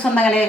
வணக்கம் சொந்தங்களே.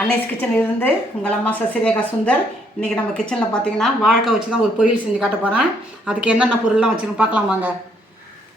அன்னைஸ் கிச்சனில் இருந்து உங்கள் அம்மா சசிரேகா சுந்தர். இன்றைக்கி நம்ம கிச்சனில் பார்த்தீங்கன்னா வாழைக்காய் வச்சு தான் ஒரு பொரியல் செஞ்சு காட்ட போகிறேன். அதுக்கு என்னென்ன பொருள்லாம் வச்சுருன்னு பார்க்கலாம் வாங்க.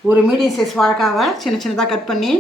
ஒரு மீடியம் சைஸ் வாழைக்காவை சின்ன சின்னதாக கட் பண்ணி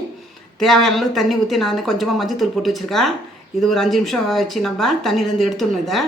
தேவையான அளவுக்கு தண்ணி ஊற்றி நான் கொஞ்சமாக மஞ்சத்தூள் போட்டு வச்சுருக்கேன். இது ஒரு 5 நிமிஷம் வச்சு நம்ம தண்ணியிலேருந்து எடுத்துடணும் இதை.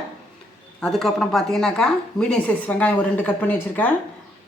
அதுக்கப்புறம் பார்த்தீங்கன்னாக்கா மீடியம் சைஸ் வெங்காயம் ஒரு 2 கட் பண்ணி வச்சுருக்கேன்.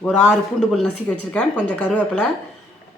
ஒரு 6 பூண்டு பல் நசுக்கி வச்சுருக்கேன். கொஞ்சம் கருவேப்பிலை,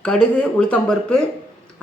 கடுகு, உளுத்தம்பருப்பு,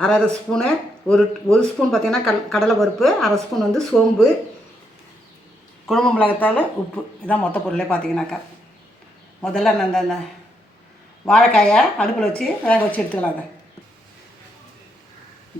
அரை ஸ்பூனு, ஒரு ஸ்பூன் பார்த்திங்கன்னா கடலை பருப்பு, அரை ஸ்பூன் வந்து சோம்பு, குழம்பு மிளகாத்தால், உப்பு. இதான் மொத்த பொருளே பார்த்திங்கனாக்கா. முதல்ல நான் அந்த வாழைக்காயை அடுப்பில் வச்சு வேக வச்சு எடுத்துக்கலாங்க.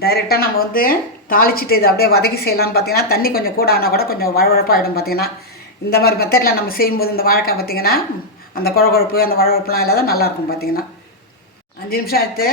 டைரெக்டாக நம்ம வந்து தாளிச்சிட்டு இதை அப்படியே வதக்கி செய்யலான்னு பார்த்தீங்கன்னா தண்ணி கொஞ்சம் கூட ஆனால் கூட கொஞ்சம் வழவழப்பாகிடும். பார்த்திங்கன்னா இந்த மாதிரி மெத்தடில் நம்ம செய்யும்போது இந்த வாழைக்காய் பார்த்திங்கன்னா அந்த குழகுழப்பு அந்த வழவழப்புலாம் இல்லாத நல்லாயிருக்கும். பார்த்திங்கன்னா 5 நிமிஷம் எடுத்து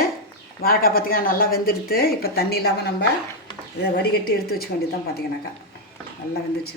வாழைக்காய் பார்த்திங்கன்னா நல்லா வெந்துடுத்து. இப்போ தண்ணி இல்லாமல் நம்ம இதை வடிகட்டி எடுத்து வச்சுக்க வேண்டியது தான். பார்த்திங்கனாக்கா நல்லா வெந்துச்சு.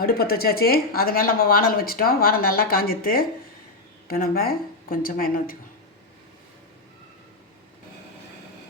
அடுப்பத்தை வச்சாச்சு. அது மேலே நம்ம வானல் வச்சுட்டோம். வானல் நல்லா காஞ்சித்து. இப்போ நம்ம கொஞ்சமாக எண்ணெய் ஊற்றிக்குவோம்.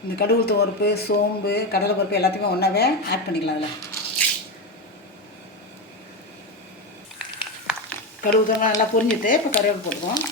இந்த கடுகு பருப்பு, சோம்பு, கடலை பருப்பு எல்லாத்தையுமே ஒன்றாவே ஆட் பண்ணிக்கலாம். அதில் கடுகு தூரம் நல்லா பொரிஞ்சுட்டு இப்போ கருவேப்பிலை போட்டுக்குவோம்.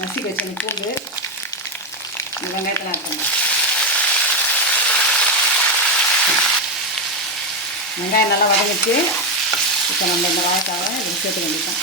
நசுக்கி வச்ச பூண்டு இந்த வெங்காயத்தில் ஆட் பண்ணுவோம். வெங்காயம் நல்லா வதங்கிச்சு. இப்போ நம்ம இந்த வாழைக்காவை இதில் சேர்த்து வேண்டிட்டோம்.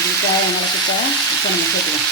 இதுக்காக மிளகுத்த இப்போ நம்ம சேர்த்துக்கலாம்.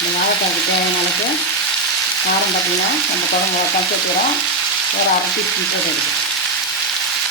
இந்த வாழைக்காய்க்கு தேவையான அளவுக்கு காரம் பார்த்திங்கன்னா நம்ம குழம்பு வளர்த்தான் சேர்த்துக்கிறோம். ஒரு அரை டீஸ்பூன் போட்டு எடுக்கும்.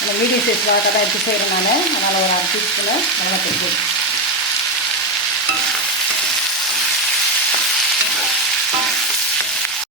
அந்த மீடியம் சைஸ் வாழைக்காய் தான் எடுத்து செய்கிறேன் நான். அதனால் ஒரு அரை டீஸ்பூனு மிளகாத்தூள் போட்டு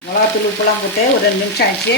மிளகாத்தூள் உப்புலாம் போட்டு ஒரு 2 நிமிஷம் ஆச்சு.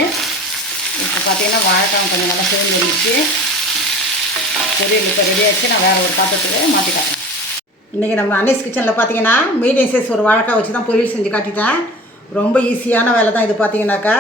இப்போ பார்த்திங்கன்னா வாழைக்காய் கொஞ்சம் நல்லா சேர்ந்து வந்துச்சு. பொரியல் இப்போ ரெடி ஆகிடுச்சு. நான் வேறு ஒரு பாத்திரத்துக்கு மாற்றி காட்டுறேன். இன்றைக்கி நம்ம அன்னைஸ் கிச்சனில் பார்த்தீங்கன்னா மீடியம் சைஸ் ஒரு வாழைக்காய் வச்சு தான் பொரியல் செஞ்சு காட்டிட்டேன். ரொம்ப ஈஸியான வேலை தான் இது. பார்த்தீங்கன்னாக்கா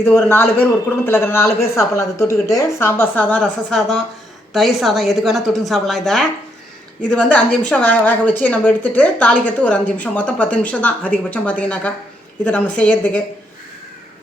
இது ஒரு 4 பேர், ஒரு குடும்பத்தில் இருக்கிற 4 பேர் சாப்பிட்லாம். அதை தொட்டுக்கிட்டு சாம்பார் சாதம், ரச சாதம், தயிர் சாதம் எதுக்கு வேணால் தொட்டுன்னு சாப்பிட்லாம். இது வந்து 5 நிமிஷம் வேக வச்சு நம்ம எடுத்துகிட்டு தாளிக்கிறது ஒரு 5 நிமிஷம், மொத்தம் 10 நிமிஷம் தான் அதிகபட்சம். பார்த்தீங்கன்னாக்கா இதை நம்ம செய்கிறதுக்கு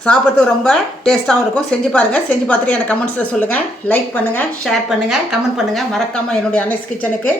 சாப்பிட்றதுக்கு ரொம்ப டேஸ்ட்டாகவும் இருக்கும். செஞ்சு பாருங்கள். செஞ்சு பார்த்துட்டு எனக்கு கமெண்ட்ஸில் சொல்லுங்கள். லைக் பண்ணுங்கள், ஷேர் பண்ணுங்கள், கமெண்ட் பண்ணுங்கள். மறக்காமல் என்னுடைய அன்னைஸ் கிச்சனுக்கு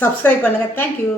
சப்ஸ்கிரைப் பண்ணுங்கள். தேங்க்யூ.